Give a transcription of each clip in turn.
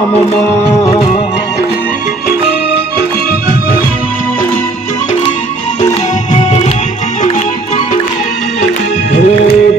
ધામમાં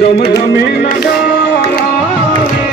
ગમગમે નગારા રે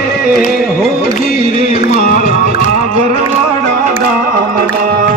હોજી રે મારા ગરવાડા ધામમાં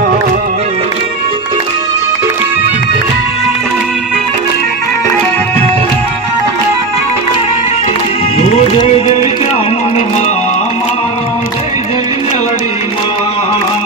જય જય ચામુંડમાં મારો જય જય મેલડીમાં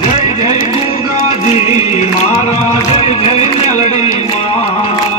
જય જય ગુગાજી મારા જય જય મેલડીમાં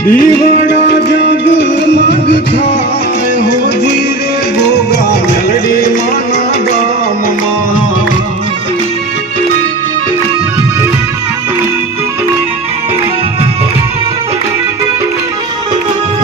દીવાડા જગમગ થાય હોજી રે ગોગા મેલડી માના ગામમાં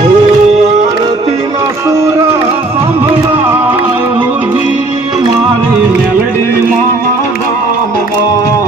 ઓ આરતીના સુરા સંભળાય હોજી મારી મેલડી માના ગામમાં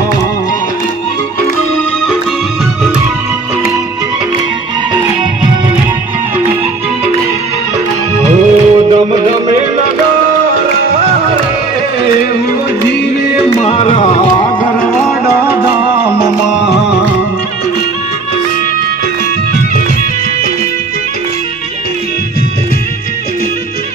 ગમગમે નગારા રે હોજી રે મારા ગરવાડા ધામમાં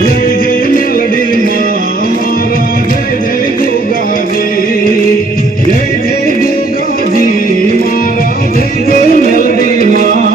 જય જય મેલડીમાં મારા જય જય ગોગાજી જય જય ગોગાજી મારા જય જય મેલડીમાં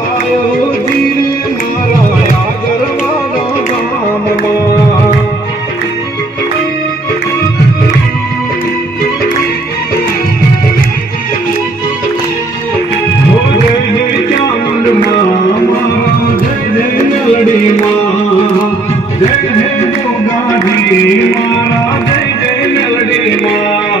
મેલડી માં જય જય ગોગાજી મારા જય જય મેલડી માં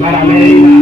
મારા મેલડીના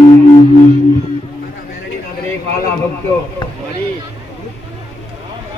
દરેક વાલા ભક્તો,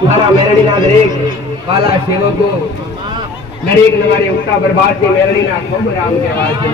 મારા મેલડીના દરેક વાલા સેવકો, દરેક નવારી ઉગતા બરબાદની મેલડીના ખૂબ રામ કહેવાય છે.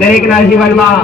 દરેકના જીવનમાં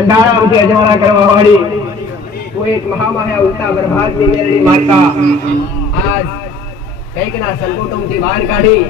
અંધારામાંથી અજવાળા કરવા વાળી કોઈ એક મહામાયા ઉગતા બરબાદની મેલડી માતા આજ કઈકના સંકોટોમાંથી બહાર કાઢી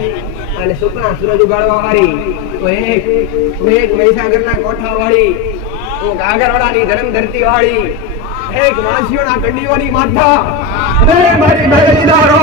અને સુખના સૂરજ ઉગાડવા વાળી, તો એક મહીસાગરના કોઠા વાળી, તો ગાગરવાડાની ધરમ ધરતી વાળી, એક વાંસીઓના કંડીઓની માતા, મારી મેલડીના રો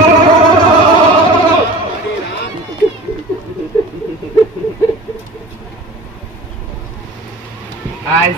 આજ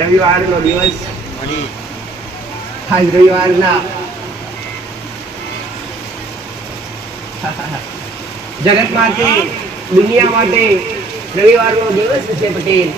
રવિવારનો દિવસ, આજ રવિવારના જગત માટે, દુનિયા માટે રવિવારનો દિવસ છે પટેલ.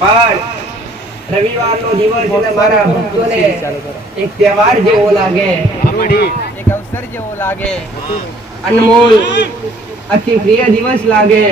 પણ રવિવારનો દિવસ એટલે મારા ભક્તોને એક તહેવાર જેવો લાગે, એક અવસર જેવો લાગે, અનમોલ અતિ પ્રિય દિવસ લાગે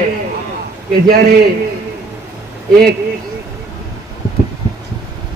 કે જ્યારે એક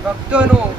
ભક્તોનું,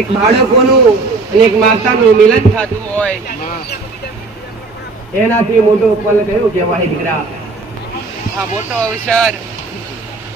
એક બાળકોનું અને એક માતાનું મિલન થતું હોય, એનાથી મોટો પલ કયો કહેવાય દીકરા? આ મોટો અવસર,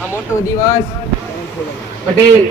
આ મોટો દિવસ પટેલ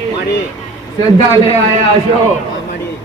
શ્રદ્ધા લઈ આયા છો,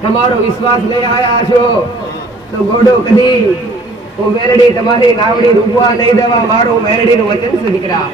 તમારો વિશ્વાસ લઈ આયા છો, તો ગોડો કદી હું મેરડી તમારી નાવડી રૂપવા નહીં દેવા, મારો મેરડીનું વચન છે દીકરા.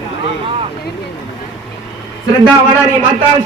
શ્રદ્ધા વાળાની માતા,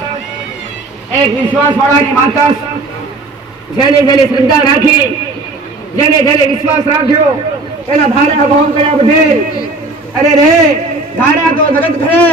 એક વિશ્વાસ વાળાની માતા, જેને જેને શ્રદ્ધા રાખી, જેને જેને વિશ્વાસ રાખ્યો એના ધારા ભોગ કર્યા બધે. અરે રે ધારા તો જગત કરે,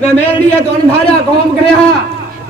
મેં મેરડીએ તો અંધારા કોમ કર્યા.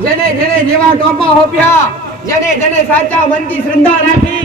જેને જેને જેવા ટોપા હોપ્યા, જેને જેને સાચા મનથી શ્રદ્ધા રાખી,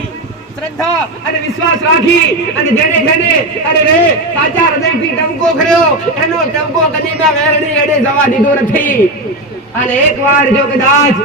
શ્રદ્ધા અને વિશ્વાસ રાખી, અને જેને જેને અરે રે સાચા હૃદયથી ટમકો કર્યો, એનો ટમકો કદી મેં મેરડી એડે જવા દીધો નથી. અને એકવાર જો કદાચ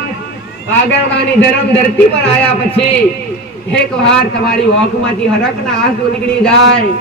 આગળની ધરમ ધરતી પર આયા પછી એક વાર તમારી આંખમાંથી હરખના આંસુ નીકળી જાય,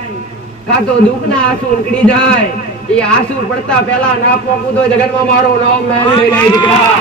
કાં તો દુઃખના આંસુ નીકળી જાય, એ આંસુ પડતા પહેલા ના પોકું તો જગતમાં મારો નામ મેળવી નહીં દીકરા.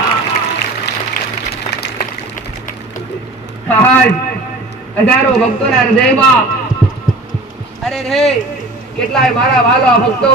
આજ હજારો ભક્તોના હૃદયમાં અરે રે કેટલાય મારા વાલા ભક્તો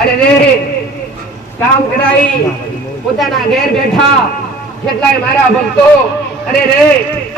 અરે રે કામ કરાઈ પોતાના ઘેર બેઠા, કેટલાય મારા ભક્તો અરે રે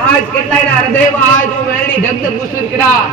આજ કેટલાયના હૃદયમાં આજ હું મેળડી જગત કુસુર કર્યા.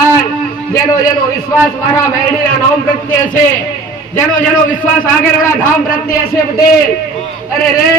આજ જેનો જેનો વિશ્વાસ મારા મેળડીના નામ પ્રત્યે છે, જેનો જેનો વિશ્વાસ આગળવાળા ધામ પ્રત્યે છે પટેલ, અરે રે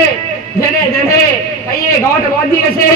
જેને જેને કઈએ ગોઠ બોધી હશે,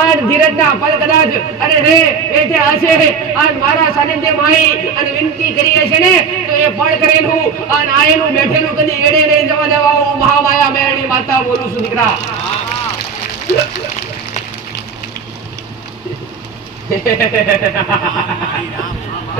આજ ધીરજના પલ કદાચ અરે રે બેઠે હશે, આજ મારા સાનિધ્યમાં આવી અને વિનંતી કરી હશે ને, તો એ પળ કરેલું અને આયેલું બેઠેલું કદી એડે નહીં જવા દેવા. હું મહામાયા મેરડી માતા બોલું છું દીકરા.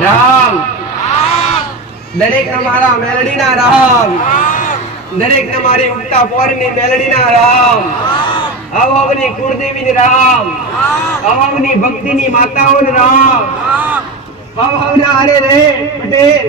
રામ દરેક ને મારા મેલડીના રામ, દરેક ને મારી ઉગતા પોરની મેલડીના રામ, અવાવની કુળદેવીની રામ, અવાવની ભક્તિની માતાઓને રામ, અવાવના અરે રે પટેલ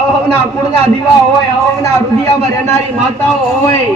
અવાવના કુળના દીવા હોય, અવાવના રુધિયામાં રહેનારી માતાઓ હોય,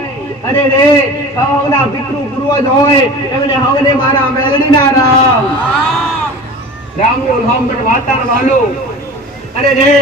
અરે રે અવાવના પિતૃ પૂર્વજ હોય, એમને હવને મારા મેલડીના રામ. રામનું નામ પણ વાતાર વાલું, અરે રે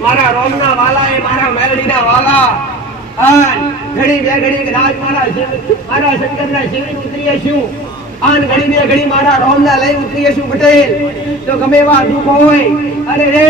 મારા રોમના વાલા એ મારા મેલડીના વાલા. આન ઘડી બે ઘડી રાજ મારા શંકરના શિવની ઉતરીએ છું, આન ઘડી બે ઘડી મારા રોમના લઈ ઉતરીએ છું પટેલ. તો ગમે એવા દુઃખ હોય, અરે રે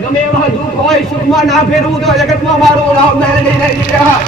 ગમે એવા દુઃખ હોય, સુખમાં ના ફેરવું તો જગતમાં મારું રામ મેલડી નહીં દીકરા.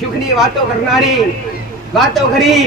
સુખની વાતો કરનારી, વાતો કરી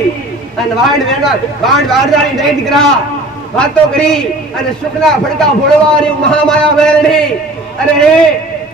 અને વાડ વાળનારી નહીં દીકરા, વાતો કરી અને સુખના ભડકા ભોળવાની મહામાયા મેલડી. અરે રે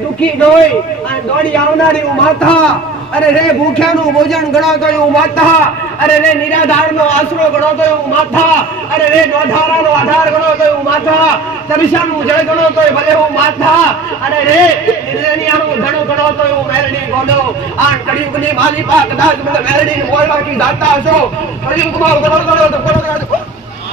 દુખી જોઈ અને દોડી આવનારી માતા, અરે રે ભૂખ્યાનું ભોજન ગણો તો એવું માથા, અરે રે નિરાધારનો આશરો ગણો તો એવું માથા, અરે રે નોધારાનો આધાર ગણો તો એવું માથા, તરસાનું જળ ગણો તો ભલે એવું માથા, અરે રે નિર્જનિયાનું ધણ ગણો તો એવું મેલડી બોલો. આ કળિયુગની માલિકા કદાચ મને મેલડીને બોલવા કી જાતા હશો, કળિયુગમાં ગણો તો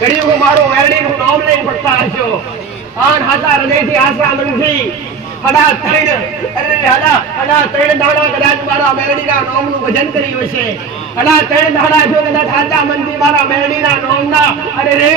કળિયુગ મારું મેલડીનું નામ લઈને પડતા હશો. આન હાથા હૃદયથી આશરા મનથી હડા ત્રણ દાડા કદાચ મારા મેલડીના નામનું ભજન કર્યું હશે. હડા ત્રણ દાડા જો કદાચ હાથા મનથી મારા મેલડીના નામના અરે રે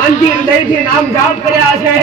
મનથી હૃદયથી નામ જાપ કર્યા હશે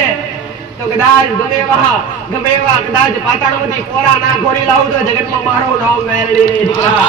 તો કદાચ ગમે એવા કદાચ પાતાળમાંથી કોરા ના ખોરી લાવું તો જગતમાં મારું નામ મેલડી રે દીકરા.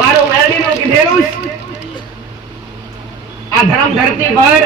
મારું મેલડીનું કીધેલું આ ધર્મ ધરતી પર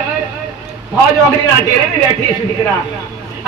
ફોજ ઓગરીના ટેરવે બેઠી છું દીકરા,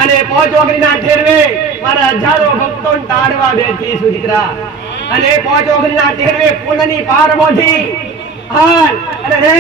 અને ફોજ ઓગરીના ટેરવે મારા હજારો ભક્તો તારવા બેઠી છું દીકરા, અને ફોજ ઓગરીના ટેરવે પુણ્યની પાર મોઢી અરે રે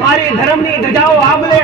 મારી ધર્મની ધજાઓ આંબલે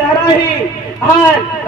લહેરાઈ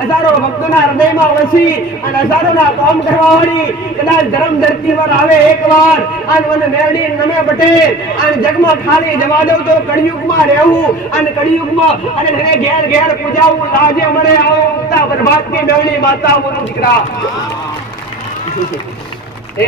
હજારો ભક્તોના હૃદયમાં વસી અને હજારોના કામ કરવા વાળી કદાચ ધર્મ ધરતી પર આવે એકવાર અને મને મેલડી નમે પટેલ અને જગમાં ખાલી જવા દઉં તો કળિયુગમાં રહેવું અને કળિયુગમાં અને મને ઘેર ઘેર પૂજાવું લાજે મળે આવતા પ્રભાતની મેલડી માતા બોલું દીકરા.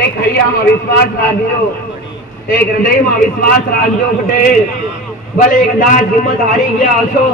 એક હૈયામાં વિશ્વાસ રાખજો, એક હૃદયમાં વિશ્વાસ રાખજો પટેલ. ભલે કદાચ હિંમત હારી ગયા હશો,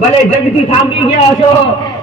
ભલે જગથી થાંભી ગયા હશો,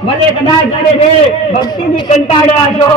ભલે કદાચ અરે રે ભક્તિથી કંટાળ્યા હશો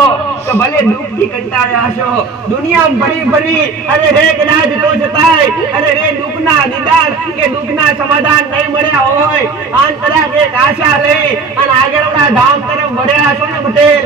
કે ભલે દુઃખથી કંટાળ્યા હશો, દુનિયામાં ફરી અરે રે કદાચ તો છતાંય અરે રે દુઃખના દીદાર કે દુઃખના સમાધાન નહીં મળ્યા હોય આન કદાચ એક આશા લઈ અને આગળના ધામ તરફ વળ્યા છો ને પટેલ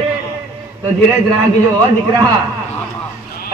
તો ધીરજ રાખજો દીકરા.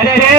અરે રે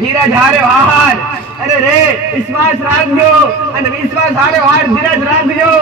ધીરજ હારે હાર, અરે રે વિશ્વાસ રાખજો અને વિશ્વાસ હારે હાર ધીરજ રાખજો.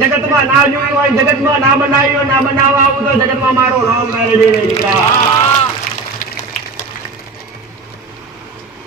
જગતમાં ના જોયું હોય, જગતમાં ના બનાવ્યું, ના બનાવવા આવું તો જગતમાં મારું નામ મેળવી લે દીકરા.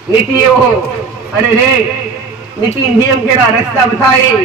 નીતિ એવો અરે રે નીતિ નિયમ કેરા રસ્તા બતાવી,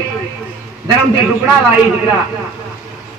ધર્મથી ટુકડા લાવી દીકરા,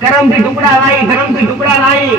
કર્મથી ટુકડા લાવી, ધર્મથી ટુકડા લાવી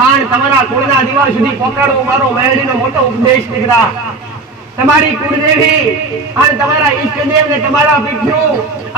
આન તમારા કુળના દીવા સુધી પહોંચાડવું મારો મેળડીનો મોટો ઉપદેશ દીકરા. તમારી કુળદેવી અને તમારા ઈષ્ટદેવ ને તમારા પિતૃ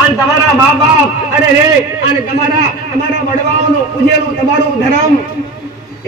અને તમારા મા બાપ અરે રે અને તમારા વડવાઓનું પૂજેલું તમારું ધર્મ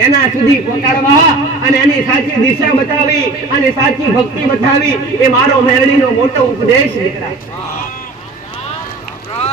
એના સુધી પહોંચાડવા અને એની સાચી દિશા બતાવી અને સાચી ભક્તિ બતાવી એ મારો મેળડીનો મોટો ઉપદેશ દીકરા.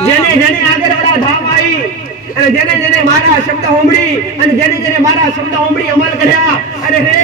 જેને આગળ વાળા ધામ આવી અને જેને મારા શબ્દ હોંભળી અને જેને મારા શબ્દ હોંભળી અમલ કર્યા અરે હે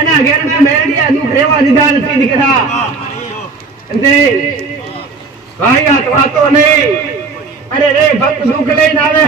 એના ઘેરના મેરડિયા દુઃખ રહેવા દીધા નથી દીકરા. ભાઈ વાતો નહીં અરે રે ભક્ત દુઃખ લઈને આવે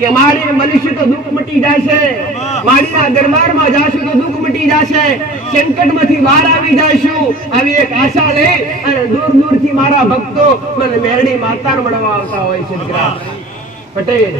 કે મારી મનુષ્ય તો દુઃખ મટી જશે, મારીના દરબારમાં જાશું તો દુઃખ મટી જશે, સંકટમાંથી બહાર આવી જઈશું આવી એક આશા લઈ અને દૂર થી મારા ભક્તો મને મેરડી માતાને મળવા આવતા હોય છે દીકરા. પટેલ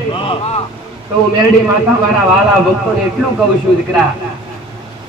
તો હું મેરડી માતા મારા વાલા ભક્તોને એટલું કહું છું દીકરા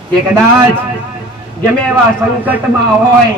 કે કદાચ ગમે એવા સંકટમાં હોય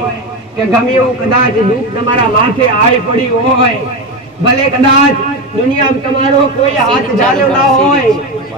કે ગમે એવું કદાચ દુઃખ તમારા માથે આવી પડ્યું હોય, ભલે કદાચ દુનિયામાં તમારો કોઈ હાથ ચાલ્યો ના હોય,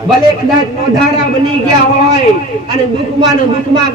ભલે કદાચ મોઢારા બની ગયા હોય અને દુઃખમાં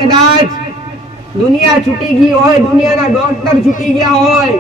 કદાચ દુનિયા છૂટી ગઈ હોય, દુનિયાના ડોક્ટર છૂટી ગયા હોય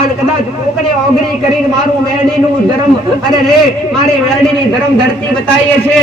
અને કદાચ કોકને ઓગરી કરીને મારું મેરડીનું ધર્મ અરે રે મારી મેરડીની ધર્મ ધરતી બતાવીએ છે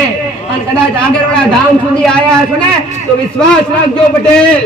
અને કદાચ આગળવાળા ધામ સુધી આયા છો ને તો વિશ્વાસ રાખજો પટેલ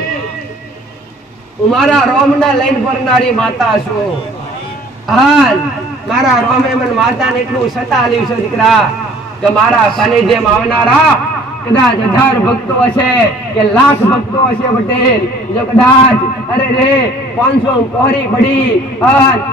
હું મારા રોમના લઈને ફરનારી માતા છું. હાલ મારા રોમે મને માતાને એટલું સતાવ્યું છે દીકરા કે મારા સાનિધ્યમાં આવનારા કદાચ 1000 ભક્તો હશે કે લાખ ભક્તો હશે પટેલ, જો કદાચ અરે રે 500 પહોરી પડી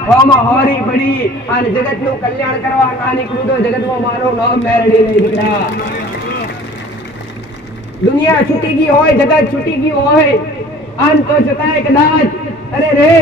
હોમાં હોરી પડી અને જગતનું કલ્યાણ કરવા ના નીકળું તો જગતમાં મારું નામ મેરડી નહીં દીકરા. દુનિયા છૂટી ગઈ હોય, જગત છૂટી ગયું હોય અને તો છતાંય કદાચ અરે રે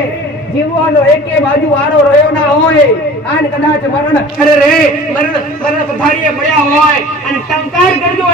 જીવવાનો એકે બાજુ વારો રહ્યો ના હોય અને કદાચ મરણ અરે રે મરણ પથારીએ પડ્યા હોય અને ટંકાર કરજો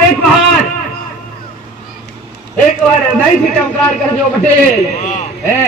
એકવાર હૃદયથી ટંકાર કરજો પટેલ. હે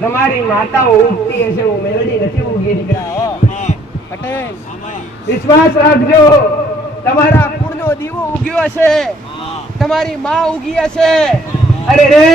તમારી માતાઓ ઉગતી હશે, હું મેલડી નથી ઉગી દીકરા પટેલ. વિશ્વાસ રાખજો, તમારા કુળનો દીવો ઉગ્યો હશે, તમારી માં ઉગી હશે. અરે રે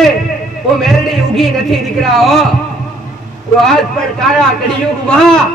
હું મેરડી ઉગી નથી દીકરા હો, તો આજ પણ કાળા કળિયુગમાં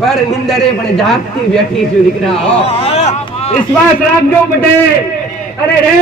ભર નિંદરે પણ જાગતી બેઠી છું દીકરા હો. વિશ્વાસ રાખજો પટેલ. અરે રે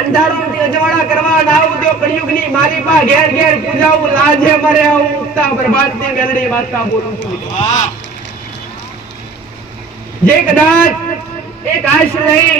અંધારું અજવાળા કરવા લાવું તો કળિયુગની મારી પા ઘેર ઘેર પૂજાવું, લાજે મરે આવું ઉગતા પ્રભાતની મેલડી વાર્તા બોલું છું. જે કદાચ એક આશ લઈ,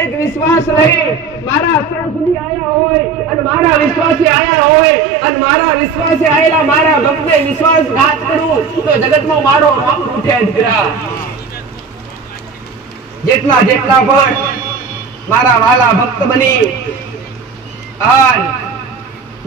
એક વિશ્વાસ લઈ મારા શરણ સુધી આયા હોય અને મારા વિશ્વાસી આયા હોય અને મારા વિશ્વાસી આયેલા મારા ભક્તને વિશ્વાસઘાત કરું તો જગતમાં મારો નામ ઉઠે દીકરા. જેટલા જેટલા પણ મારા વાલા ભક્ત બની આજ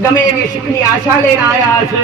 ગમે એવી સુખની આશા લઈને આયા છે,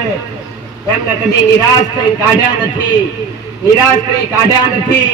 એમને કદી નિરાશ થઈ કાઢ્યા નથી, નિરાશ કરી કાઢ્યા નથી.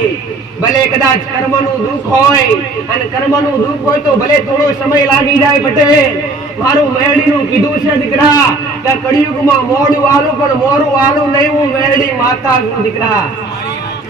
ભલે કદાચ કર્મનું દુઃખ હોય અને કર્મનું દુઃખ હોય તો ભલે થોડો સમય લાગી જાય પટેલ, મારું મેરડીનું કીધું છે દીકરા કે કળિયુગમાં મોડું આલું પણ મોરું આલું નહીં, હું મેરડી માતા છું દીકરા.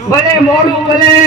ભલે મોડું ભલે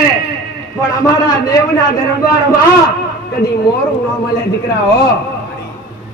પણ અમારા દેવના દરબારમાં કદી મોરું ન મળે દીકરા હો.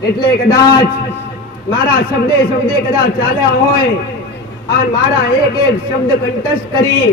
એટલે કદાચ મારા શબ્દે શબ્દે કદાચ ચાલ્યા હોય અને મારા એક એક શબ્દ કંઠસ્થ કરી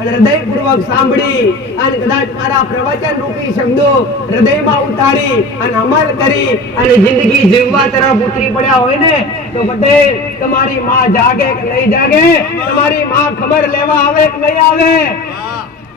અને હૃદયપૂર્વક સાંભળી અને કદાચ મારા પ્રવચન રૂપી શબ્દો હૃદયમાં ઉતારી અને અમલ કરી અને જિંદગી જીવવા તરફ ઉતરી પડ્યા હોય ને તો પટેલ તમારી માં જાગે કે નહીં જાગે, તમારી માં ખબર લેવા આવે કે નહીં આવે,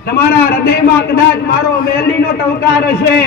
તમારા હૃદયમાં કદાચ મારો મેલડીનો ટંકાર હશે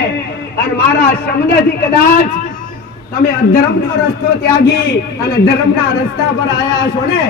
અને મારા શબ્દથી કદાચ તમે અધર્મનો રસ્તો ત્યાગી અને ધર્મના રસ્તા પર આયા છો ને,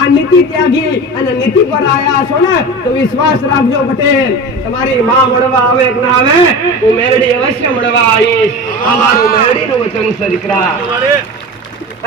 આ નીતિ ત્યાગી અને નીતિ પર આયા છો ને, તો વિશ્વાસ રાખજો પટેલ તમારી માં મળવા આવે કે ના આવે, હું મેરડી અવશ્ય મળવા આવીશ. આ મારું મેરડીનું વચન છે દીકરા.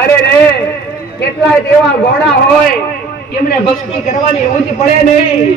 અરે રે કેટલાય તેવા ઘોડા હોય એમને ભક્તિ કરવાની ઊંચ પડે નહીં,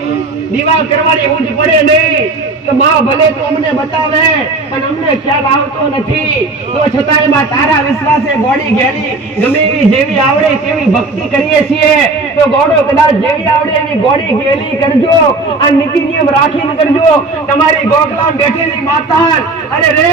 દીવા કરવાની ઊંચ પડે નહીં, તો માં ભલે તો અમને બતાવે પણ અમને ખ્યાલ આવતો નથી, તો છતાંય માં તારા વિશ્વાસે ગોળી ઘેરી ગમે એવી જેવી આવડે તેવી ભક્તિ કરીએ છીએ, તો ગોળો કદાચ જેવી આવડે એવી ગોળી ઘેરી કરજો અને નીતિ નિયમ રાખીને કરજો. તમારી ગોખલામાં બેઠેલી માતા અને રે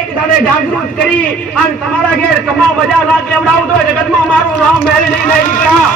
એક દાડે જાગૃત કરી અને તમારા ઘેર કમા મજા ના કેવડાવતો જગતમાં મારું નામ મેલડી નહીં દીકરા.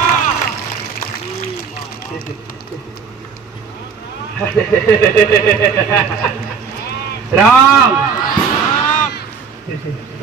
રામ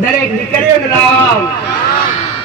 દરેક દીકરીઓને રામ,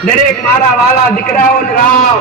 દરેક મારા વાલા દીકરાઓને રામ.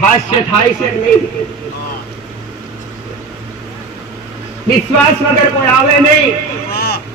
હાસ્ય થાય છે નહીં, વિશ્વાસ વગર કોઈ આવે નહીં,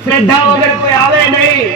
શ્રદ્ધા વગર કોઈ આવે નહીં.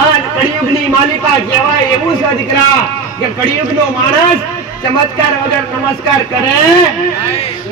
આ કળિયુગની માલિકા કહેવાય એવું છે દીકરા કે કળિયુગનો માણસ ચમત્કાર વગર નમસ્કાર કરે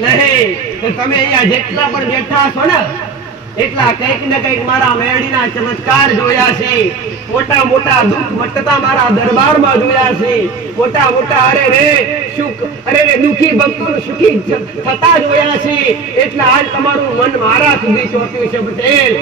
નહીં. તો તમે અહીંયા જેટલા પણ બેઠા છો ને એટલા કંઈક ને કંઈક મારા મેરડીના ચમત્કાર જોયા છે, મોટા મોટા દુઃખ મટતા મારા દરબારમાં જોયા છે, મોટા મોટા અરે રે સુખ અરે રે દુઃખી ભક્તોને સુખી થતા જોયા છે. એટલે આજ તમારું મન મારા સુધી ચોટ્યું છે પટેલ.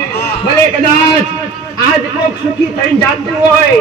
ભલે કદાચ આજ કોક સુખી થઈને જાતું હોય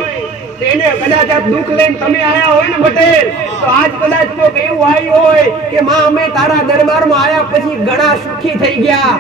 તેને કદાચ આ દુઃખ લઈને તમે આયા હોય ને પટેલ, તો આજ કદાચ કોક એવું આવ્યું હોય કે માં અમે તારા દરબારમાં આયા પછી ઘણા સુખી થઈ ગયા,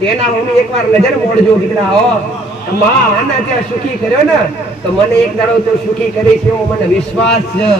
તેના અમે એકવાર નજર મોડજો દીકરા હો. માં આના ત્યાં સુખી કર્યો ને તો મને એક દાડો તો સુખી કરી છે એવો મને વિશ્વાસ છે.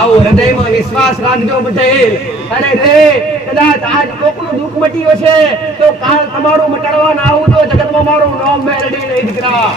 આવો હૃદયમાં વિશ્વાસ રાખજો પટેલ. અરે રે કદાચ આજ કોકનું દુઃખ મટ્યું છે તો કાલ તમારું મટાડવા ના આવું તો જગતમાં મારું નામ મેરડી નહીં દીકરા.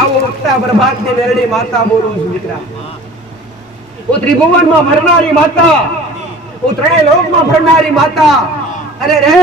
આવો ઉગતા પ્રભાતની મેરડી માતા બોલું છું દીકરા. હું ત્રિભુવનમાં ભરનારી માતા, હું ત્રણેય લોકમાં ભરનારી માતા. અરે રે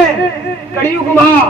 કળિયુગમાં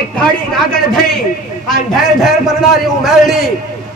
એક થાળી નાગણ થઈ અને ઢેર ઢેર ભરનારી હું મેરડી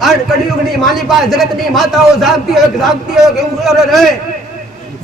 અને કળિયુગની માલિકા જગતની માતાઓ જાગતી હોય કે એવું કરે રે.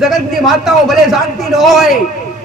જગતની માતાઓ ભલે જાગતી ન હોય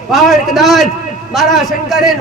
પણ કદાચ મારા શંકરે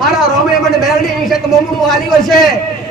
મારા રોમે મને મેરડી વિશે તો મોમનું આલ્યું છે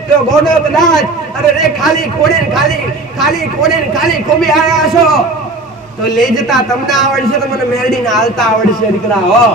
તો ગોડો કદાચ અરે રે ખાલી ખોબી આયા છો તો લઈ જતા તમને આવડશે તો મને મેરડીને હાલતા આવડશે દીકરા હો.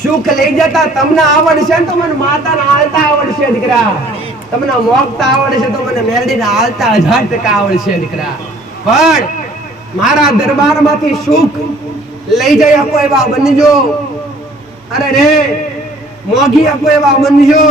સુખ લઈ જતા તમને આવડશે તો મને માતાને હાલતા આવડશે દીકરા. તમને મોગતા આવડશે તો મને મેરડીને હાલતા 1000% આવડશે દીકરા. પણ મારા દરબારમાંથી સુખ લઈ જઈ શકો એવા બનજો. અરે રે મોગી શકો એવા બનજો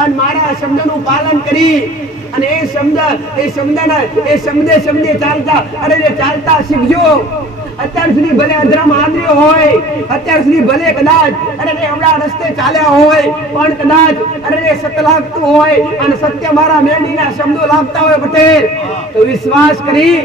અને મારા શબ્દનું પાલન કરી અને એ શબ્દે ચાલતા અરે રે ચાલતા શીખજો. અત્યાર સુધી ભલે અધરમ આંધળ્યો હોય, અત્યાર સુધી ભલે કદાચ અરે રે હમણાં રસ્તે ચાલ્યા હોય, પણ કદાચ અરે રે સત્ય લાગતું હોય અને સત્ય મારા મેળીના શબ્દો લાગતા હોય પટેલ, તો વિશ્વાસ કરી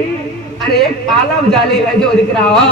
અને એક પાલવ જાલી લેજો દીકરા. હો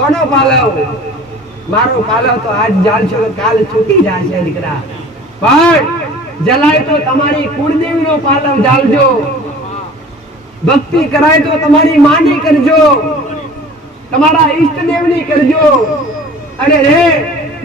કોનો પાલવ? મારો પાલવ તો આજ જાળશો કાલ છૂટી જશે દીકરા. પણ જલાય તો તમારી કુળદેવીનો પાલવ જાળજો, ભક્તિ કરાય તો તમારી માની કરજો, તમારા ઈષ્ટદેવની કરજો. અને રે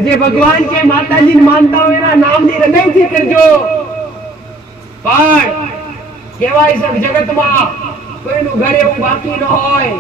જે ભગવાન કે માતાજી માનતા હોય એના નામની હૃદયથી કરજો. પણ કહેવાય છે જગતમાં કોઈનું ઘર એવું બાકી ન હોય.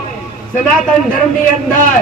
સનાતન ધર્મની અંદર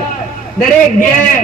દરેક ઘેર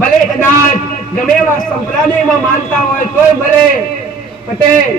ભલે કદાચ ગમે એવા સંપ્રદાયમાં માનતા હોય તોય ભલે પટેલ,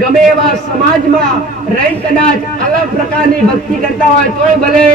ગમે એવા સમાજમાં રહી કદાચ અલગ પ્રકારની ભક્તિ કરતા હોય તોય ભલે,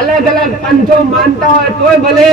અલગ અલગ પંથો માનતા હોય તોય ભલે,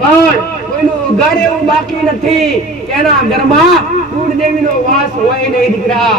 પણ કોઈનું ઘર એવું બાકી નથી કે એના ઘરમાં કુળદેવીનો વાસ હોય નહીં દીકરા.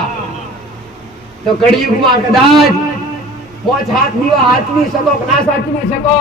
તો કળિયુગમાં કદાચ 5 હાથ દીવા હાચવી શકો કે ના સાચવી શકો,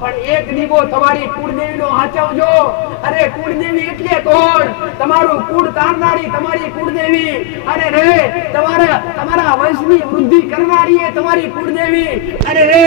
પણ એક દીવો તમારી કુળદેવીનો હાચવજો. અરે કુળદેવી એટલે કોણ? તમારું કુળ તારનારી તમારી કુળદેવી. અરે રે તમારા વંશની વૃદ્ધિ કરનારી એ તમારી કુળદેવી. અરે રે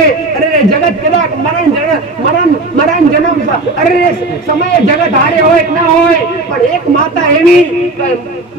જગત કદાચ મરણ જન્મ અરે સમયે જગત હારે હોય કે ના હોય, પણ એક માતા એવી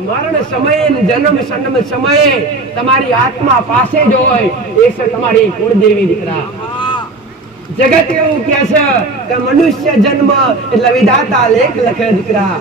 મરણ સમયે જન્મ સમયે તમારી આત્મા પાસે જ હોય, એ છે તમારી કુળદેવી દીકરા. જગત એવું કહે છે કે મનુષ્ય જન્મ એટલે વિધાતા લેખ લખે દીકરા,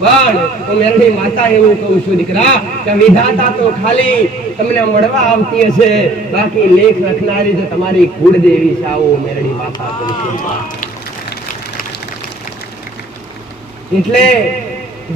પણ હું મેરડી માતા એવું કહું છું દીકરા કે વિધાતા તો ખાલી તમને મળવા આવતી હશે, બાકી લેખ લખનારી તો તમારી કુળદેવી છે. આવો મેરડી માતા કહું છું. એટલે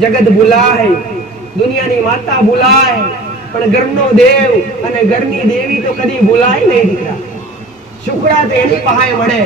જગત ભૂલાય, દુનિયાની માતા ભૂલાય, પણ ઘરનો દેવ અને ઘરની દેવી તો કદી ભૂલાય નહીં દીકરા. શુક્રા તો એની પાસે મળે.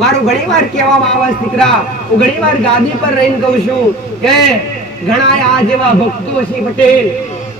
મારું ઘણીવાર કહેવામાં આવે છે દીકરા, હું ઘણીવાર ગાદી પર રહીને કહું છું કે ઘણા આ જેવા ભક્તો છે પટેલ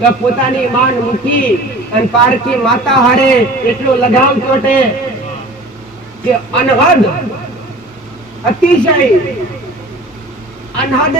કે પોતાની માન મૂકી અને પારકી માતા હારે એટલો લગાવ ચોટે કે અનહદ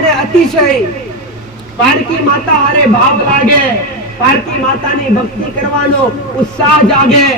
ને અતિશય પારકી માતા હારે ભાવ લાગે, પારકી માતાની ભક્તિ કરવાનો ઉત્સાહ જાગે.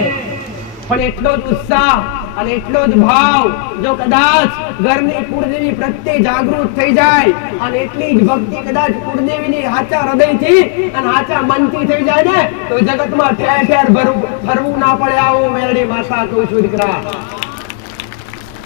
પણ એટલો જ ઉત્સાહ અને એટલો જ ભાવ જો કદાચ ઘરની કુળદેવી પ્રત્યે જાગૃત થઈ જાય અને એટલી જ ભક્તિ કદાચ કુળદેવીની સાચા હૃદયથી અને સાચા મનથી થઈ જાય ને, તો જગતમાં ઠેર ઠેર ફરવું ના પડે. આવું મેરડી માતા કહું છું દીકરા.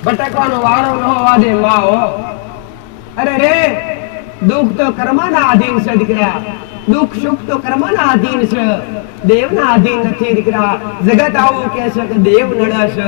ભટકવાનો વારો ન હોવા દે માં. હો અરે રે દુઃખ તો કર્મના આધીન છે દીકરા, દુઃખ સુખ તો કર્મના આધીન છે, દેવના આધીન નથી દીકરા. જગત આવું કે છે કે દેવ નડશ,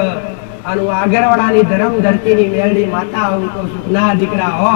અને આગરવાડાની ધર્મ ધરતીની મેરડી માતા આવું કહું છું ના દીકરા. હો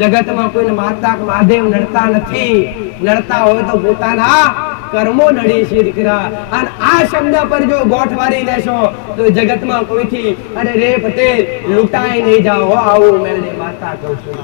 જગતમાં કોઈ માતા મહાદેવ નડતા નથી, નડતા હોય તો પોતાના કર્મો નડી છે દીકરા. અને આ શબ્દ પર જો ગોઠવારી લેશો તો જગતમાં કોઈથી અરે રે પટેલ લૂંટાઈ નહીં જાઓ. હો આવું મેરડી માતા કહું છું.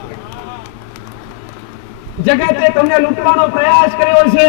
જગતે તમને લૂંટવાનો પ્રયાસ કર્યો છે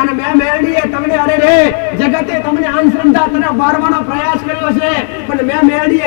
અને મેં મેરડીએ તમને અરે રે જગતે તમને અંધશ્રદ્ધા તરફ વાળવાનો પ્રયાસ કર્યો છે, પણ મેં મેરડીએ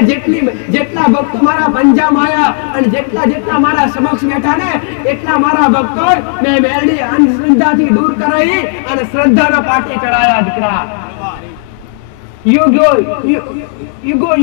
જેટલા ભક્તો મારા પંજામાં આવ્યા અને જેટલા મારા સમક્ષ બેઠા ને એટલા મારા ભક્તો મેં મેરડીએ અંધશ્રદ્ધાથી દૂર કરાવી અને શ્રદ્ધાના પાટી ચડાયા દીકરા.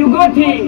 યુગોથી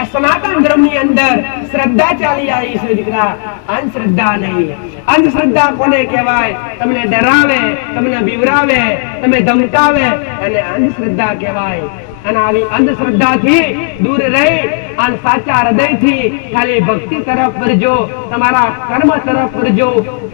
આ સનાતન ધર્મની અંદર શ્રદ્ધા ચાલી આવી છે દીકરા, અંધશ્રદ્ધા નહીં. અંધશ્રદ્ધા કોને કહેવાય? તમને ડરાવે, તમને બીવરાવે, તમે ધમકાવે અને અંધશ્રદ્ધા કહેવાય. અને આવી અંધશ્રદ્ધાથી દૂર રહી અને સાચા હૃદયથી ખાલી ભક્તિ તરફ વળજો, તમારા કર્મ તરફ વળજો.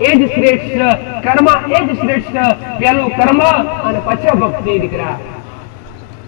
એ જ શ્રેષ્ઠ કર્મ, એ જ શ્રેષ્ઠ. પેલું કર્મ અને પછી ભક્તિ દીકરા.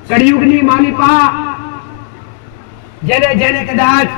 કળિયુગની માલિપા જેને કદાચ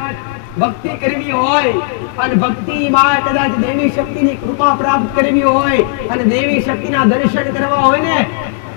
ભક્તિ કરવી હોય અને ભક્તિમાં કદાચ દેવી શક્તિની કૃપા પ્રાપ્ત કરવી હોય અને દેવી શક્તિના દર્શન કરવા હોય ને,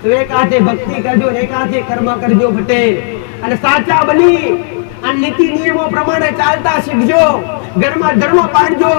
તો એક હાથે ભક્તિ કરજો ને એક હાથે કર્મ કરજો પટેલ. અને સાચા બની અને નીતિ નિયમો પ્રમાણે ચાલતા શીખજો. ઘરમાં ધર્મ પાળજો,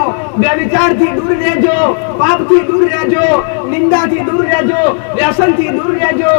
વ્યભિચારથી દૂર રહેજો, પાપથી દૂર રહેજો, નિંદાથી દૂર રહેજો, વ્યસનથી દૂર રહેજો.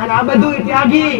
અને આ બધું ત્યાગી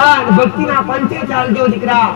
અને ભક્તિના પંથે ચાલજો દીકરા.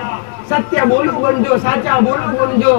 સત્ય બોલું બનજો, સાચા બોલું બનજો.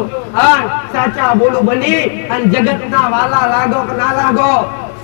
અને સાચા બોલું બની અને જગતના વાલા લાગો કે ના લાગો,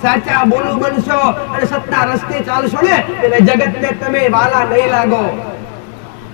સાચા બોલું બનશો અને સત્યના રસ્તે ચાલશો ને એટલે જગતને તમે વાલા નહીં લાગો,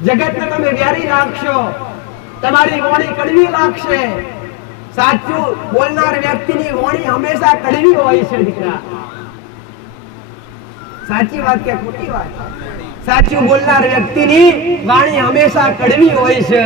જગતને તમે વ્યારી લાગશો, તમારી વાણી કડવી લાગશે. સાચું બોલનાર વ્યક્તિની વાણી હંમેશા કડવી હોય છે દીકરા. સાચી વાત કે ખોટી વાત? સાચું બોલનાર વ્યક્તિની વાણી હંમેશા કડવી હોય છે.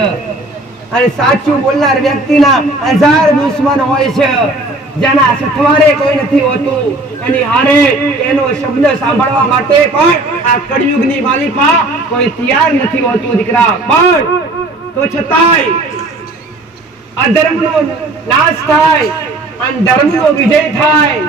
અને સાચું બોલનાર વ્યક્તિના 1000 દુશ્મન હોય છે. જેના સથવારે કોઈ નથી હોતું, એની હારે એનો શબ્દ સાંભળવા માટે પણ આ કળિયુગની માલિકા કોઈ તૈયાર નથી હોતું દીકરા. પણ તો છતાંય અધર્મનો નાશ થાય અને ધર્મનો વિજય થાય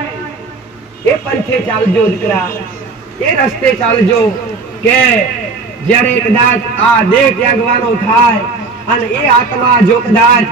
એ પંથે ચાલજો દીકરા, એ રસ્તે ચાલજો કે જ્યારે કદાચ આ દેહ ત્યાગવાનો થાય અને એ આત્મા જો કદાચ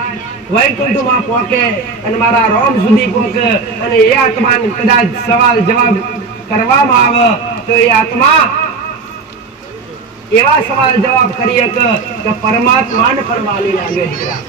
વૈકુંઠમાં પહોંચે અને મારા રોમ સુધી પહોંચે અને એ આત્માને કદાચ સવાલ જવાબ કરવામાં આવે તો એ આત્મા એવા સવાલ જવાબ કરી શકે કે પરમાત્માને પણ વાલી લાગે દીકરા.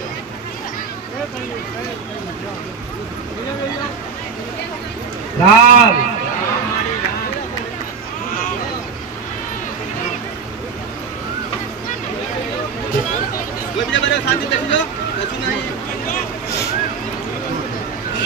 રામ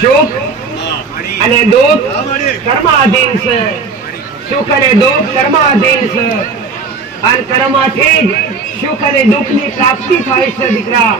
સુખ અને દુઃખ કર્માધીન છે. સુખ અને દુઃખ કર્માધીન છે. અને કર્મથી જ સુખ અને દુઃખની પ્રાપ્તિ થાય છે દીકરા.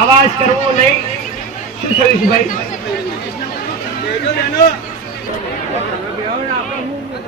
આવાજ કરવો નહીં. શું થયું છે ભાઈ?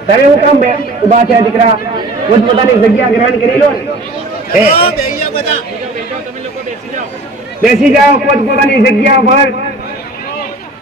તમે હું કામ ઉભા થયા દીકરા? પોતપોતાની જગ્યા ગ્રહણ કરી લો ને. બેસી જાઓ પોતપોતાની જગ્યા પર.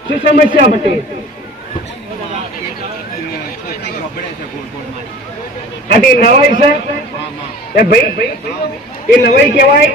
શું સમસ્યા પટેલ? નવાઈ છે એ ભાઈ, એ નવાઈ કહેવાય?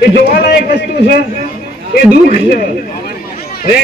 એ જોવાલાયક વસ્તુ છે? એ દુઃખ છે.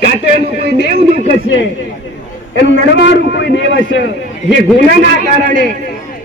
કાં તો એનું કોઈ દેવ દુઃખ છે, એનું નડવાળું કોઈ દેવ છે જે ગુનાના કારણે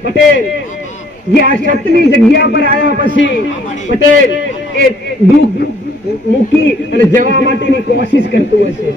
પટેલ જે આ સતની જગ્યા પર આવ્યા પછી પટેલ એ દુઃખ મૂકી અને જવા માટેની કોશિશ કરતું હશે.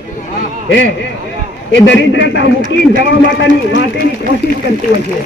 એ દરિદ્રતા મૂકી જવા માટેની કોશિશ કરતું હશે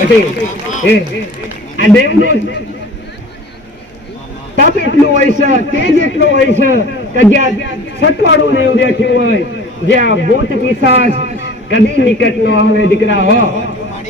પટેલ. આ દેવનો તપ એટલું હોય છે, તેજ એટલું હોય છે કે જ્યાં સતવાળું દેવ બેઠું હોય, જ્યાં ભૂત પિશાચ કદી નિકટ ન આવે દીકરા. હો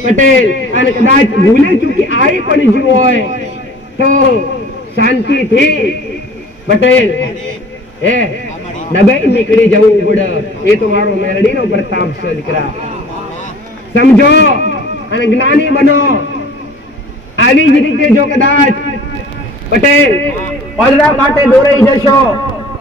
પટેલ અને કદાચ ભૂલે ચૂકી આવી પણ જ હોય તો શાંતિથી પટેલ દબાઈ નીકળી જવું પડે. એ તો મારો મેલડીનો પ્રતાપ છે દીકરા. સમજો અને જ્ઞાની બનો. આવી જ રીતે જો કદાચ પટેલ ઓલરા માટે દોરાઈ જશો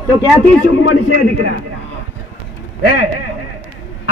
તો ક્યાંથી સુખ મળશે દીકરા?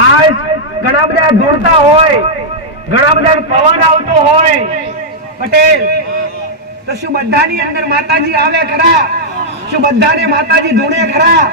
આજ ઘણા બધા દોડતા હોય, ઘણા બધા પવન આવતો હોય પટેલ, તો શું બધાની અંદર માતાજી આવે ખરા? શું બધાને માતાજી ધૂણે ખરા?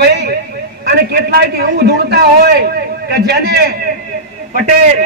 ભાઈ અને કેટલાય એવું ધૂણતા હોય કે જેને પટેલ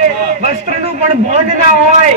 વસ્ત્રનું પણ ભોંડ ના હોય,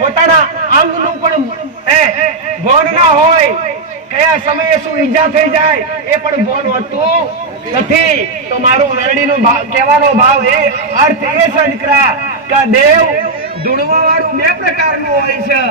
પોતાના અંગનું પણ ભોંડ ના હોય, કયા સમયે શું ઈજા થઈ જાય એ પણ ભોંડ હોતું નથી. તો મારું મેરડીનો કહેવાનો ભાવ એ અર્થ એ છે દીકરા કે દેવ ધૂણવા વાળું બે પ્રકારનું હોય છે.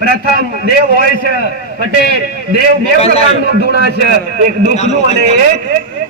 પ્રથમ દેવ હોય છે પટેલ, દેવ બે પ્રકારનું ધૂણા છે, એક દુઃખનું અને એક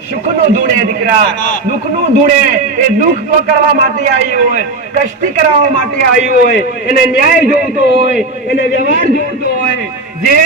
સુખનું ધૂણે દીકરા. દુઃખનું ધૂણે એ દુઃખ પકડવા માટે આવ્યું હોય, કષ્ટી કરાવવા માટે આવ્યું હોય, એને ન્યાય જોઈતો હોય, એને વ્યવહાર જોઈતો હોય. જે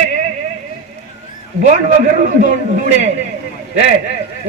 બોન્ડ વગરનું ધૂણે,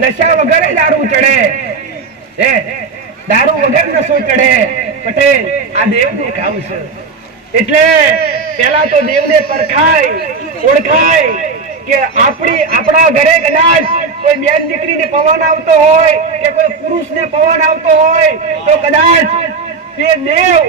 નશા વગર દારૂ ચડે, દારૂ વગર નશો ચડે પટેલ. આ દેવનું કામ છે. એટલે પેલા તો દેવને પરખાય, ઓળખાય કે આપણા ઘરે કદાચ કોઈ બેન દીકરીને પવન આવતો હોય કે કોઈ પુરુષને પવન આવતો હોય તો કદાચ તે દેવ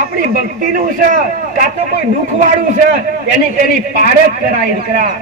આપણી ભક્તિનું છે કાં તો કોઈ દુઃખ વાળું છે એની તેની પારખ કરાય દીકરા,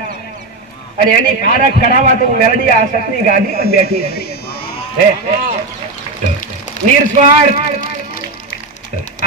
અને એની પારખ કરાવવા તો મેલડી આ સતની ગાદી પર બેઠી છે. નિર્સ્વાર્થ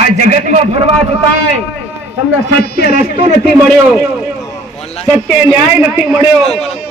આ જગતમાં ફરવા છતાંય તમને સત્ય રસ્તો નથી મળ્યો, સત્ય ન્યાય નથી મળ્યો,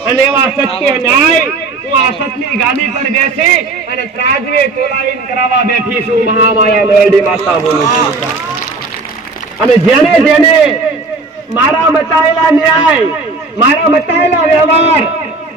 અને એવા સત્ય ન્યાય હું આ સતની ગાદી પર બેસી અને ત્રાજવે તોલાઈન કરાવવા બેઠી છું. મહામાયા મેલડી માતા બોલું છું. અને જેને જેને મારા બતાવેલા ન્યાય, મારા બતાવેલા વ્યવહાર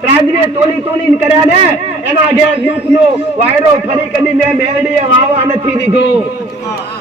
ત્રાજવે તોલીને કર્યા ને, એના ઘેર દુઃખનો વાયરો ફરી કદી મેં મેલડીએ વાવવા નથી દીધો.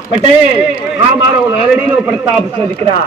પટેલ આ મારો મેલડીનો પ્રતાપ છે દીકરા.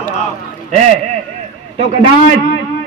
તો કદાચ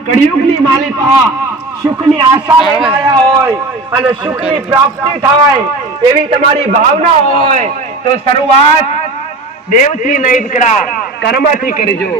કળિયુગની માલિકા સુખની આશા લઈને આવ્યા હોય અને સુખની પ્રાપ્તિ થાય એવી તમારી ભાવના હોય તો શરૂઆત દેવથી નહીં દીકરા, કર્મથી કરજો.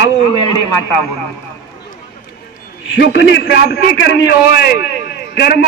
આવું મેલડી માતા બોલું. સુખની પ્રાપ્તિ કરવી હોય કર્મ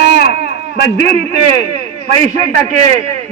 બધી રીતે, પૈસે ટકે,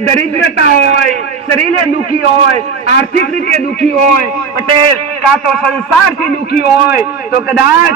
દરિદ્રતા હોય, શરીરે દુખી હોય, આર્થિક રીતે દુખી હોય, પટેલ કાં તો સંસારથી દુખી હોય તો કદાચ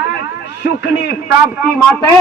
સુખની પ્રાપ્તિ માટે,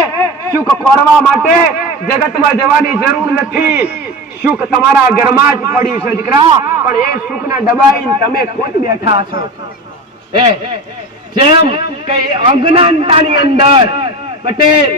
સુખ ખોરવા માટે જગતમાં જવાની જરૂર નથી. સુખ તમારા ઘરમાં જ પડ્યું છે દીકરા, પણ એ સુખના દબાઈને તમે ખુદ બેઠા છો. જેમ કે અજ્ઞાનતાની અંદર પટેલ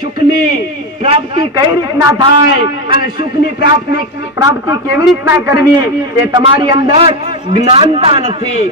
સુખની પ્રાપ્તિ કઈ રીતના થાય અને સુખની પ્રાપ્તિ કેવી રીતના કરવી એ તમારી અંદર જ્ઞાનતા નથી.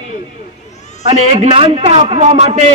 અને એ જ્ઞાનતા આપવા માટે,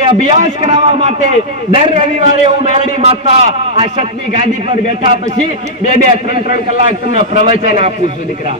એ અભ્યાસ કરાવવા માટે દર રવિવારે હું મેલડી માતા આ સતની ગાદી પર બેઠા પછી 2-3 કલાક તમને પ્રવચન આપું છું દીકરા.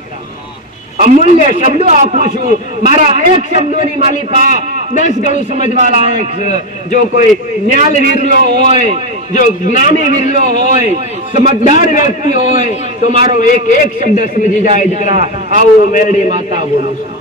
અમૂલ્ય શબ્દો આપું છું. મારા એક શબ્દોની માલિકા 10 ગણું સમજવા લાયક છે. જો કોઈ જ્ઞાન વિરલો હોય, જો જ્ઞાની વિરલો હોય, સમજદાર વ્યક્તિ હોય તો મારો એક શબ્દ સમજી જાય દીકરા. આવું મેલડી માતા બોલું છું.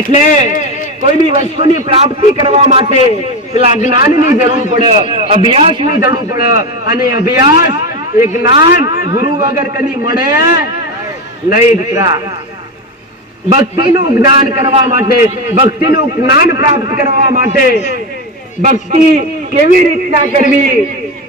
એટલે કોઈ બી વસ્તુની પ્રાપ્તિ કરવા માટે પેલા જ્ઞાનની જરૂર પડે, અભ્યાસની જરૂર પડે, અને અભ્યાસ એ જ્ઞાન ગુરુ વગર કદી મળે નહીં દીકરા. ભક્તિનું જ્ઞાન કરવા માટે, ભક્તિનું જ્ઞાન પ્રાપ્ત કરવા માટે ભક્તિ કેવી રીતના કરવી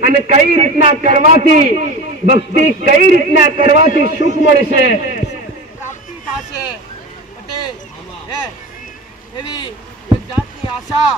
અને કઈ રીતના કરવાથી, ભક્તિ કઈ રીતના કરવાથી સુખ મળશે, પ્રાપ્તિ થશે. પટેલ એવી એક જાતની આશા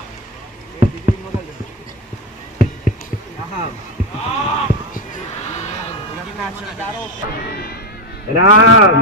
રામ.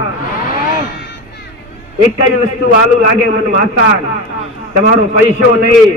એક જ વસ્તુ આલું લાગે મન માતા, તમારો પૈસો નહીં,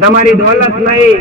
તમારી દોલત નહીં,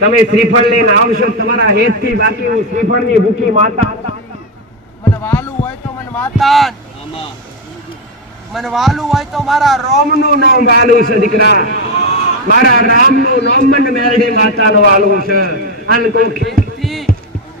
તમે શ્રીફળ લઈને આવશો તમારા હેતથી, બાકી હું શ્રીફળની ભૂખી માતા. મને વાલું હોય તો મને માતા, મને વાલું હોય તો મારા રોમનું નામ વાલું છે દીકરા. મારા રામનું નામ મને મેલડી માતાનું વાલું છે. અને કોઈ ખેતથી,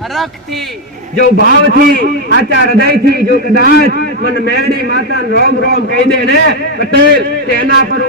હરખથી, જો ભાવથી, આચા હૃદયથી જો કદાચ મને મેલડી માતા રોમ રોમ કહી દે ને પટેલ, તેના પર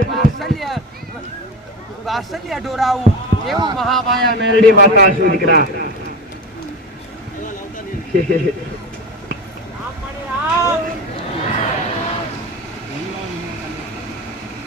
વાત્સલ્ય ઢોરાવું એવું મહામાયા મેલડી માતા છું દીકરા.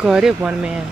કરે પણ મેં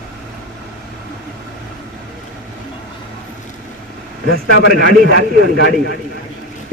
રસ્તા પર ગાડી જાતી હોય, ગાડી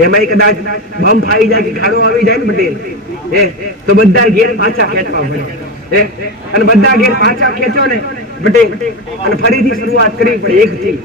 એમાં કદાચ બમ ફાઈ જાય કે ખાડો આવી જાય ને પટેલ, તો બધા ઘેર પાછા ખેંચવા પડે. અને બધા ઘેર પાછા ખેંચો ને પટેલ, અને ફરીથી શરૂઆત કરવી પડે એકથી,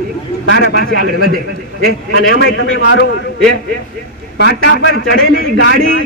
તારા પાછી આગળ વધે. અને એમાં તમે મારું પાટા પર ચડેલી ગાડી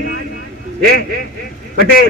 પટેલ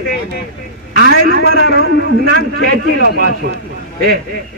આયેલું મારા રામનું જ્ઞાન ખેંચી લો પાછું.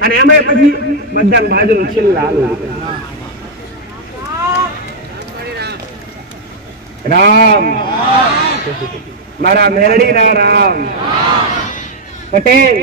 અને એમાં પછી બધા બાજુનું છેલ્લા આલું રામ, મારા મેરડીના રામ. પટેલ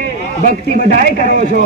ભક્તિ બધાય કરો છો,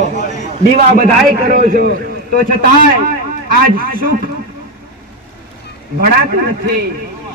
દીવા બધાય કરો છો, તો છતાંય આજ સુખ ભણાતું નથી,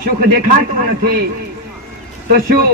સુખ દેખાતું નથી. તો શું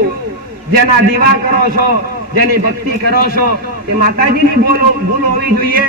જેના દીવા કરો છો, જેની ભક્તિ કરો છો, એ માતાજીની ભૂલ હોવી જોઈએ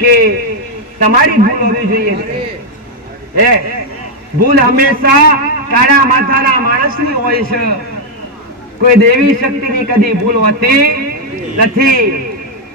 કે તમારી ભૂલ હોવી જોઈએ? એ ભૂલ હંમેશા કાળા માથાના માણસની હોય છે, કોઈ દેવી શક્તિની કદી ભૂલ હોતી નથી.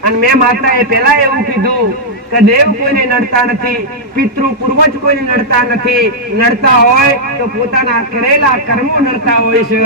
અને મેં માતાએ પહેલા એવું કીધું કે દેવ કોઈને નડતા નથી, પિતૃ પૂર્વજ કોઈને નડતા નથી, નડતા હોય તો પોતાના કરેલા કર્મો નડતા હોય છે.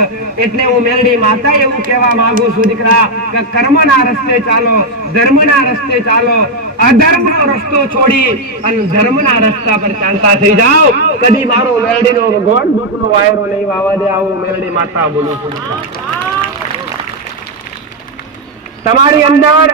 એટલે હું મેલડી માતા એવું કહેવા માંગુ છું દીકરા કે કર્મના રસ્તે ચાલો, ધર્મના રસ્તે ચાલો, અધર્મનો રસ્તો છોડી અને ધર્મના રસ્તા પર ચાલતા થઈ જાઓ. કદી મારો મેલડીનો ભગવાન દુઃખનો વાયરો નહીં વાવા દે, આવું મેલડી માતા બોલું છું. તમારી અંદર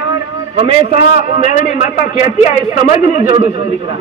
હંમેશા હું મેલડી માતા કહેતી આ સમજની જરૂર છે દીકરા.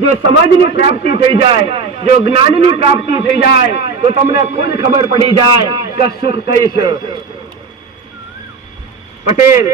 જો સમજની પ્રાપ્તિ થઈ જાય, જો જ્ઞાનની પ્રાપ્તિ થઈ જાય તો તમને ખુદ ખબર પડી જાય કે સુખ કઈ છે. પટેલ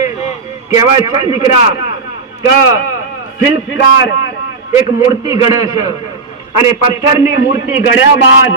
કહેવાય છે દીકરા કે શિલ્પકાર એક મૂર્તિ ઘડે છે અને પથ્થરની મૂર્તિ ઘડ્યા બાદ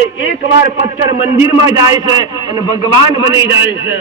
એ એકવાર પથ્થર મંદિરમાં જાય છે અને ભગવાન બની જાય છે.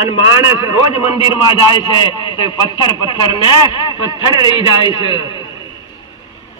અને માણસ રોજ મંદિરમાં જાય છે તો પથ્થર ને પથ્થર રહી જાય છે.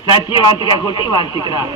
સાચી વાત કે ખોટી વાત દીકરા?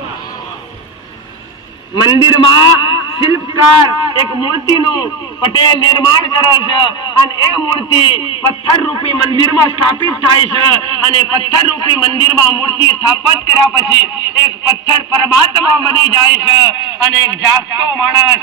મંદિરમાં શિલ્પકાર એક મૂર્તિનું પટેલ નિર્માણ કરે છે અને એ મૂર્તિ પથ્થર રૂપી મંદિરમાં સ્થાપિત થાય છે. અને પથ્થર રૂપી મંદિરમાં મૂર્તિ સ્થાપિત કર્યા પછી એક પથ્થર પરમાત્મા બની જાય છે. અને એક જાગતો માણસ,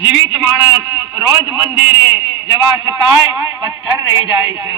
જીવિત માણસ રોજ મંદિરે જવા છતાંય પથ્થર રહી જાય છે,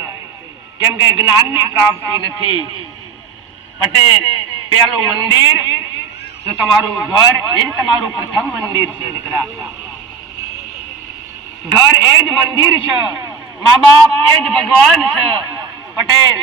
કેમ કે જ્ઞાનની પ્રાપ્તિ નથી. પટેલ પેલું મંદિર તો તમારું ઘર એ જ તમારું પ્રથમ મંદિર છે દીકરા. ઘર એ જ મંદિર છે, મા બાપ એ જ ભગવાન છે. પટેલ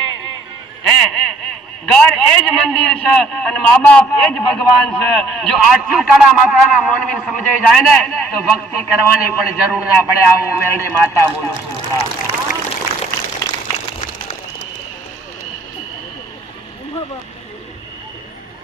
ઘર એ જ મંદિર છે અને મા બાપ એ જ ભગવાન છે. જો આટલું કાળા માતાના માનવી સમજાઈ જાય ને તો ભક્તિ કરવાની પણ જરૂર ના પડે. આવું મેલડી માતા બોલું છું.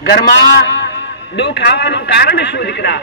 ઘરમાં દુઃખ આવવાનું કારણ શું દીકરા?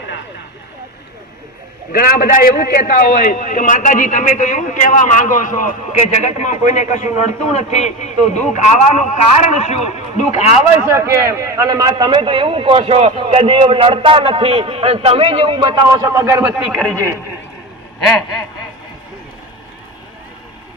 ઘણા બધા એવું કહેતા હોય કે માતાજી તમે તો એવું કહેવા માંગો છો કે જગતમાં કોઈને કશું નડતું નથી, તો દુઃખ આવવાનું કારણ શું? દુઃખ આવે છે કેમ? અને માં તમે તો એવું કહો છો કે દેવ નડતા નથી અને તમે જ એવું બતાવો છો કે અગરબત્તી કરી જઈ.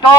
તો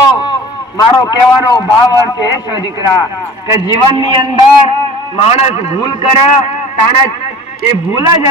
મારો કહેવાનો ભાવ અર્થ એ છે દીકરા કે જીવનની અંદર માણસ ભૂલ કરે તાણે એ ભૂલ જ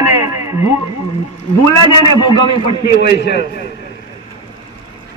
એને ભોગવવી પડતી હોય છે.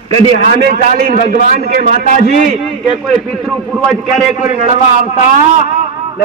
કદી સામે ચાલીને ભગવાન કે માતાજી કે કોઈ પિતૃ પૂર્વજ ક્યારે કોઈ નડવા આવતા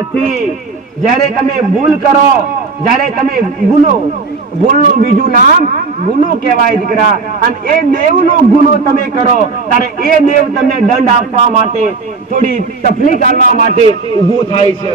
નથી. જ્યારે તમે ભૂલ કરો, જ્યારે તમે ભૂલનું બીજું નામ ગુનો કહેવાય દીકરા. અને એ દેવનો ગુનો તમે કરો ત્યારે એ દેવ તમને દંડ આપવા માટે, થોડી તકલીફ આલવા માટે ઊભું થાય છે.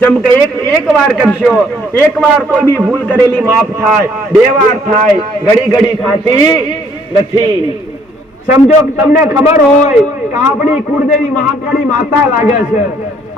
જેમ કે એક વાર કરશો, એક વાર કોઈ બી ભૂલ કરેલી માફ થાય, બે વાર થાય, ઘડી થતી નથી. સમજો તમને ખબર હોય કે આપણી કુળદેવી મહાકાળી માતા લાગે છે,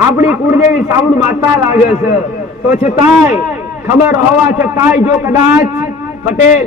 આપણી કુળદેવી સાઉન્ડ માતા લાગે છે, તો છતાંય ખબર હોવા છતાંય જો કદાચ પટેલ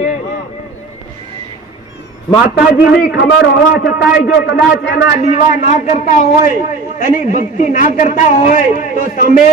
માતાજીની ખબર હોવા છતાંય જો કદાચ એના દીવા ના કરતા હોય, એની ભક્તિ ના કરતા હોય તો તમે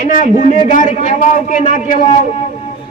એના ગુનેગાર કહેવાઓ કે ના કહેવાઓ?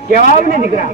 કહેવાઓ ને દીકરા.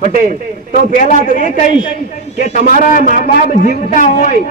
પટેલ તો પહેલા તો એ કહીશ કે તમારા મા બાપ જીવતા હોય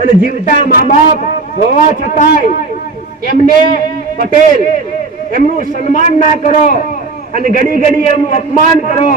અને જીવતા મા બાપ હોવા છતાંય એમને પટેલ એમનું સન્માન ના કરો અને ઘડી એમનું અપમાન કરો.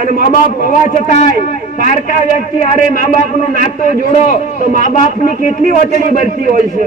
અને મા બાપ હોવા છતાંય પારકા વ્યક્તિ હારે મા બાપ નો નાતો જોડો તો મા બાપ ની કેટલી ઓચડી બરતી હોય છે.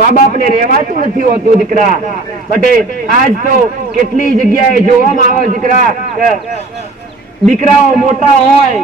મા બાપ ને રહેવાતું નથી હોતું દીકરા. પટેલ આજ તો કેટલી જગ્યાએ જોવામાં આવે દીકરા, દીકરાઓ મોટા હોય,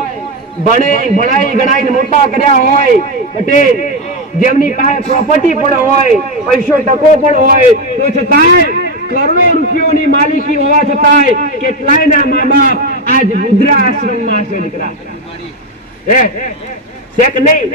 ભણાઈ ગણાઈને મોટા કર્યા હોય પટેલ, જેમની પાસે પ્રોપર્ટી પણ હોય, પૈસો ટકો પણ હોય, તો છતાંય કરોડો રૂપિયાની માલિકી હોવા છતાંય કેટલાય ના મા બાપ આજ વૃદ્ધાશ્રમમાં છે દીકરા. છે કે નહીં?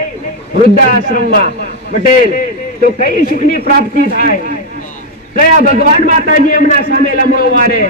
વૃદ્ધાશ્રમમાં. પટેલ તો કઈ સુખની પ્રાપ્તિ થાય? કયા ભગવાન માતાજી એમના સામે લમણો મારે?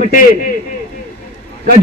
પટેલ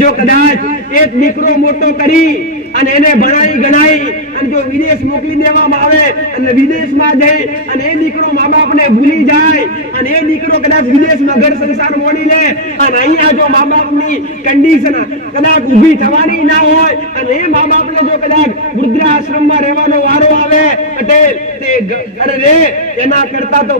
જો કદાચ એક દીકરો મોટો કરી અને એને ભણાઈ ગણાઈ અને જો વિદેશ મોકલી દેવામાં આવે અને વિદેશમાં જઈ અને એ દીકરો મા બાપને ભૂલી જાય અને એ દીકરો કદાચ વિદેશમાં ઘર સંસાર મોડી લે અને અહીંયા જો મા બાપની કન્ડિશન કદાચ ઊભી થવાની ના હોય અને એ મા બાપને જો કદાચ વૃદ્ધાશ્રમમાં રહેવાનો વારો આવે પટેલ તે અરે રે એના કરતા તો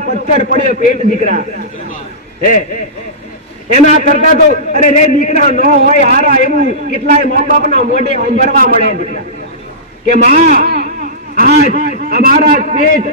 પથ્થર પડ્યો પેટ દીકરા હે એના કરતા તો અરે રે દીકરા ન હોય હારા એવું કેટલાય મા બાપના મોઢે સાંભળવા મળે દીકરા કે માં આજ અમારા પેટ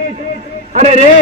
અરે રે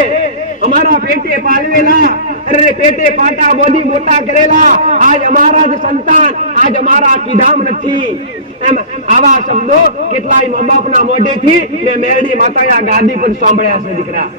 અમારા પેટે પાલવેલા અરે રે પેટે પાટા બોધી મોટા કરેલા આજ અમારા જ સંતાન આજ અમારા કીધામ નથી એમ આવા શબ્દો કેટલાય મા બાપના મોઢેથી મેં મેરડી માતાના ગાદી પર સાંભળ્યા છે દીકરા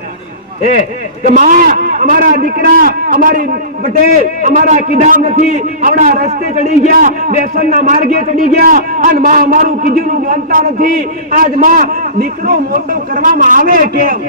કે માં અમારા દીકરા અમારી પટેલ અમારા કીધામ નથી આવડા રસ્તે ચડી ગયા વ્યસનના માર્ગે ચડી ગયા અને માં અમારું કીધું માનતા નથી આજ માં દીકરો મોટો કરવામાં આવે કેમ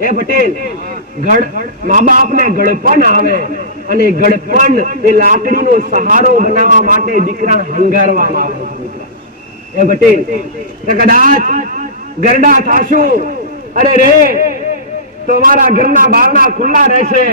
એ પટેલ મા બાપને ગળપણ આવે અને ગળપણ એ લાકડીનો સહારો બનાવવા માટે દીકરાને હંગારવામાં આવે એ પટેલ કદાચ ગરડા થાશું અરે રે તો અમારા ઘરના બારણા ખુલ્લા રહેશે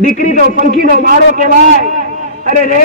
દીકરી તો પંખીનો માળો કહેવાય અરે રે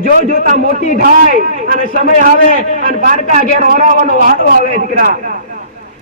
જો જોતા મોટી થાય અને સમય આવે અને પારકા ઘેર ઓરાવાનો વારો આવે દીકરા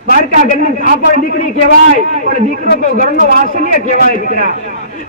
પારકા ઘરની થાપણ દીકરી કહેવાય પણ દીકરો તો ઘરનો વાસનીય કહેવાય દીકરા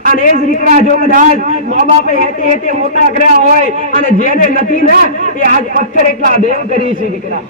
અને એ જ દીકરા જો કદાચ મા બાપે હેતે હેતે મોટા કર્યા હોય અને જેને નથી ને એ આજ પથ્થર એટલા દેવ કરી છે દીકરા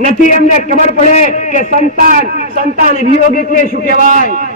નથી એમને ખબર પડે કે સંતાન વિયોગ એટલે શું કહેવાય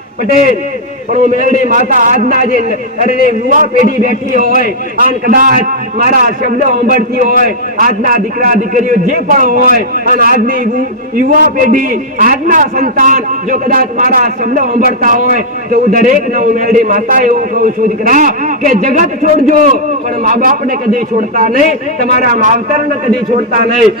પટેલ પણ હું મેરડી માતા આજના જે અરે યુવા પેઢી બેઠી હોય અને કદાચ મારા શબ્દ સાંભળતી હોય આજના દીકરા દીકરીઓ જે પણ હોય અને આજની યુવા પેઢી આજના સંતાન જો કદાચ મારા શબ્દ સાંભળતા હોય તો હું દરેક ને હું મેરડી માતા એવું કહું છું દીકરા કે જગત છોડજો પણ મા બાપ ને કદી છોડતા નહીં તમારા માવતર ને કદી છોડતા નહીં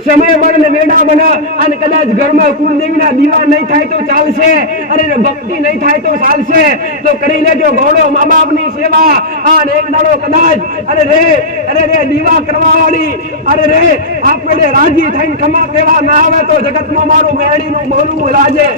સમય બળ ને વેડા બને અને કદાચ ઘરમાં કુળદેવીના દીવા નહીં થાય તો ચાલશે અરે ભક્તિ નહીં થાય તો ચાલશે તો કરી લેજો ગોળો મા બાપ ની સેવા અને એક દાડો કદાચ અરે રે દીવા કરવા વાળી અરે રે આપણે રાજી થઈને કમા કેવા ના આવે તો જગતમાં મારું મેરડી નું બોલવું લાજે